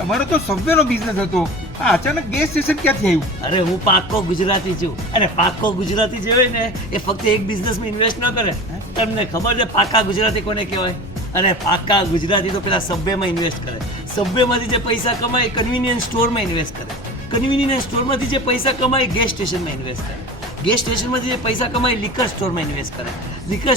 તમારો તો સબવેનો બિઝનેસ હતો, આ અચાનક ગેસ સ્ટેશન ક્યાંથી આવ્યું? અરે હું પાક્કો ગુજરાતી છું, અને પાક્કો ગુજરાતી જે હોય ને એ ફક્ત એક બિઝનેસમાં ઇન્વેસ્ટ ન કરે. તમને ખબર છે પાક્કા ગુજરાતી કોને કહેવાય? અને પાક્કા ગુજરાતી તો પેલા સબવેમાં ઇન્વેસ્ટ કરે. સબવેમાંથી જે પૈસા કમાય કન્વિનિયન્સ સ્ટોરમાં ઇન્વેસ્ટ કરે. કન્વિનિયન્સ સ્ટોરમાંથી જે પૈસા કમાય ગેસ સ્ટેશનમાં ઇન્વેસ્ટ કરે. ગેસ સ્ટેશનમાંથી જે પૈસા કમાય લિકર સ્ટોરમાં ઇન્વેસ્ટ કરે. લિકર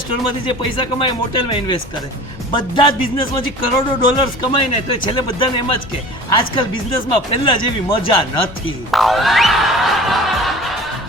સ્ટોરમાંથી જે પૈસા કમાય મોટેલમાં ઇન્વેસ્ટ કરે. બધા જ બિઝનેસમાંથી કરોડો ડોલર્સ કમાય ને તો છેલ્લે બધાને એમ જ કે આજકાલ બિઝનેસમાં પહેલા જેવી મજા નથી.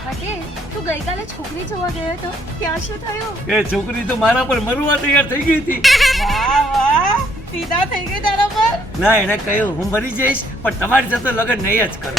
પટેલ, તું ગઈકાલે છોકરી જોવા ગયો હતો, ત્યાં શું થયું? એ છોકરી તો મારા પર મરવા તૈયાર થઈ ગઈ હતી. વાહ વાહ, સીધા થઈ ગઈ તારા પર. ના, એને કહ્યું હું મરી જઈશ પણ તમારી સાથે લગ્ન નહીં જ કરું.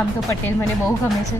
આમ તો પટેલ મને બહુ ગમે છે,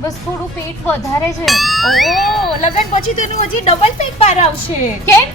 બસ થોડું પેટ વધારે છે. ઓહ, લગન પછી તો એનું હજી ડબલ પેટ બહાર આવશે. કેમ?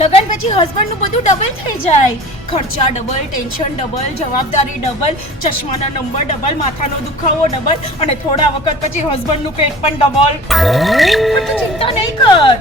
લગન પછી હસબન્ડનું બધું ડબલ થઈ જાય. ખર્ચા ડબલ, ટેન્શન ડબલ, જવાબદારી ડબલ, ચશ્માના નંબર ડબલ, માથાનો દુખાવો ડબલ, અને થોડા વખત પછી હસબન્ડનું પેટ પણ ડબલ. પણ તું ચિંતા નહીં કર,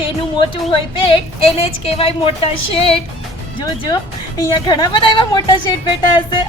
જેનું મોટું હોય પેટ એને જ કહેવાય મોટા શેઠ. જો અહીંયા ઘણા બધા એવા મોટા શેઠ બેઠા હશે.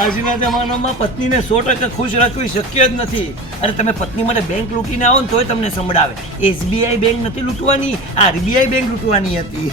આજના જમાનામાં પત્નીને 100% ખુશ રાખવી શક્ય જ નથી. અરે તમે પત્ની માટે બેંક લૂંટીને આવો ને તોય તમને સંભળાવે SBI બેંક નથી લૂંટવાની, RBI બેંક લૂંટવાની હતી.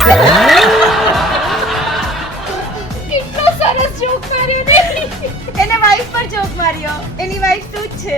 કેટલો સરસ જોક માર્યો ને. એને વાઈફ પર જોક માર્યો. એની વાઈફ તું જ છે.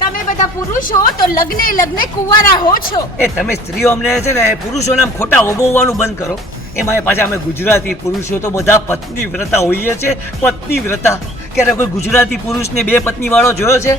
તમે બધા પુરુષો તો લગ્ને કુંવારા હો છો. એ તમે સ્ત્રીઓ અમને છે ને પુરુષોને આમ ખોટા ઓગવવાનું બંધ કરો. એમાં પાછા અમે ગુજરાતી પુરુષો તો બધા પત્ની વ્રતા હોઈએ છે. પત્ની વ્રતા ક્યારે કોઈ ગુજરાતી પુરુષને 2 પત્ની વાળો જોયો છે?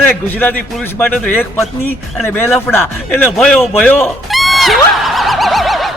અરે ગુજરાતી પુરુષ માટે તો 1 પત્ની અને 2 લફડા એટલે ભયો.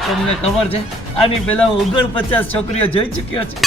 તમને ખબર છે આની પહેલા હું 49 છોકરીઓ જોઈ ચૂક્યો છું.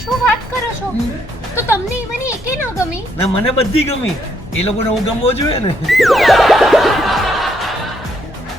શું વાત કરો છો? તો તમને એમાંની એકે ન ગમી? ના, મને બધી ગમી. એ લોકોને હું ગમવો જોઈએ ને.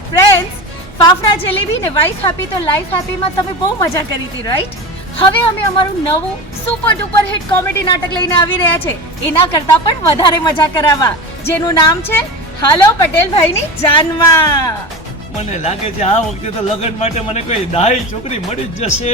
ફ્રેન્ડ્સ, ફાફડા જલેબી ને વાઈફ હેપી તો લાઈફ હેપીમાં તમે બહુ મજા કરી હતી, રાઈટ? હવે અમે અમારું નવું સુપર ડુપર હિટ કોમેડી નાટક લઈને આવી રહ્યા છે, એના કરતાં પણ વધારે મજા કરાવવા, જેનું નામ છે હાલો પટેલભાઈની જાનમાં. મને લાગે છે આ વખતે તો લગ્ન માટે મને કોઈ ડાઈ છોકરી મળી જ જશે.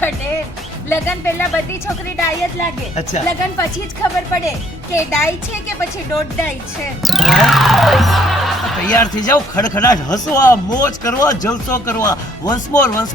પટેલ, લગન પહેલા બધી છોકરી ડાઈ જ લાગે. અચ્છા. લગન પછી જ ખબર પડે કે ડાઈ છે કે પછી દોઢ ડાઈ છે. તૈયાર થઈ જાવ, ખડખડાટ હસવા, મોજ કરવા, જલસો કરવા, વન્સ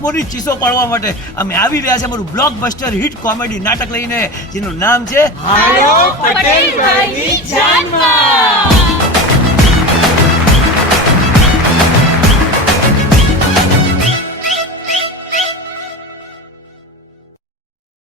મોર ની ચીસો પાડવા માટે અમે આવી રહ્યા છે અમારું બ્લોકબસ્ટર હિટ કોમેડી નાટક લઈને, જેનું નામ છે હાલો પટેલભાઈની જાનમાં.